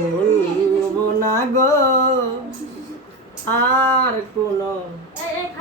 বলবো না গো আর কোনো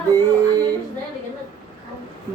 দিন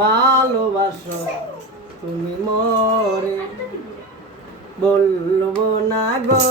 ভালোবাসো তুমি মরে। বলবো না গো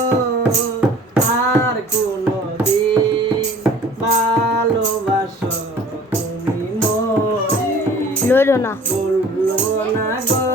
আর কোনো দিন ভালোবাসো তুমি মরে। লইলো না বলবো না গো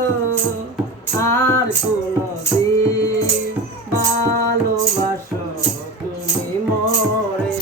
আর কোনো দিন ভালোবাসো তুমি মরে।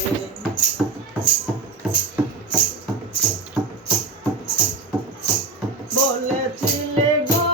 বলেছিলে গো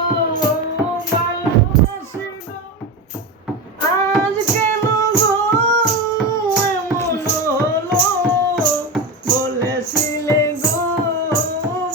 ভালোবাসি গো, আজ কেন গো এমন হলো। বলেছিলে গো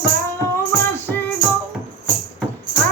ভালোবাসি গো,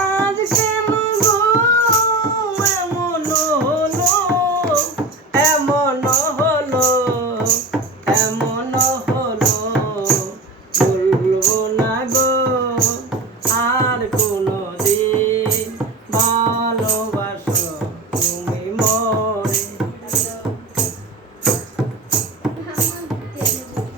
আজ কেন গো এমন হলো। এমন হলো, এমন হলো। বলবো না গো আর কোনো দিন ভালোবাসো তুমি মরে।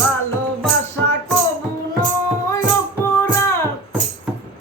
ভালোবাসা কবু নয় অপরাধ,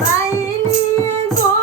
তাই নিয়ে গো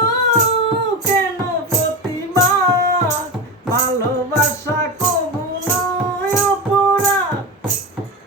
কেন প্রতিবাদ। ভালোবাসা কবু নয় অপরাধ,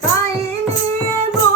তাই নিয়ে গো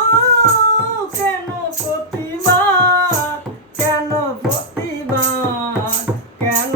কেন প্রতিবাদ। কেন প্রতিবাদ, কেন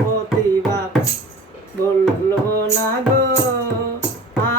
প্রতিবাদ। বলবো না গো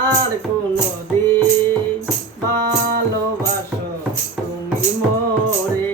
আর কোনো দিন ভালোবাসো তুমি মরে।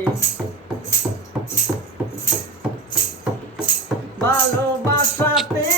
ভালোবাসাতে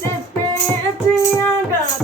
যে পেয়েছি আঘাত,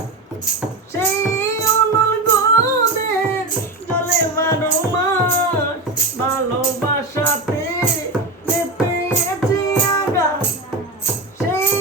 সেই অনল গোদের জলে বারো মাস। ভালোবাসাতে যে পেয়েছি আঘাত, সেই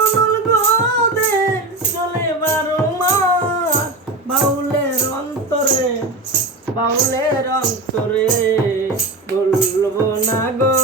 অনল গোদের জলে বারো মাস। বাউলের অন্তরে, বাউলের অন্তরে। বলবো না গো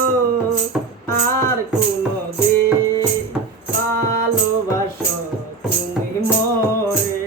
আর কোনো দিন ভালোবাসো তুমি মরে।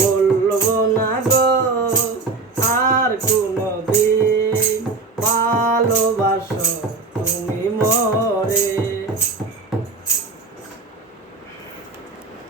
বলবো না গো আর কোনো দিন ভালোবাসো তুমি মরে।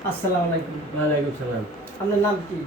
আসসালামু আলাইকুম। ওয়ালাইকুম সালাম। আপনার নাম কি?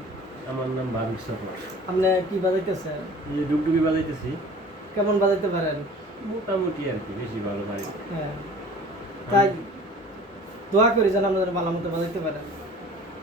আমার নাম বারুক সরকার। আপনি কি বাজাইতেছেন? এই যে ডুগডুগি বাজাইতেছি। কেমন বাজাইতে পারেন? মোটামুটি আর কি, বেশি ভালো পারি না। হ্যাঁ, তাই দোয়া করি যেন আপনাদের ভালো মতো বাজাইতে পারেন।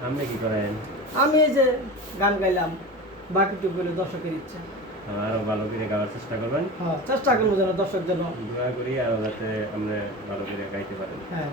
আপনি কি করেন? আমি এই যে গান গাইলাম, বাকিটুকুগুলো দর্শকের ইচ্ছা। আরো ভালো করে গাওয়ার চেষ্টা করবেন। হ্যাঁ, চেষ্টা করবো যেন দর্শক যেন, দোয়া করি আরো যাতে আপনি ভালো করে গাইতে পারেন। হ্যাঁ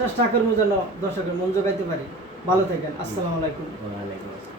চেষ্টা করবো যেন দর্শকের মন জোগাইতে পারি। ভালো থাকেন। আসসালামু আলাইকুম। ওয়ালাইকুম আসসালাম।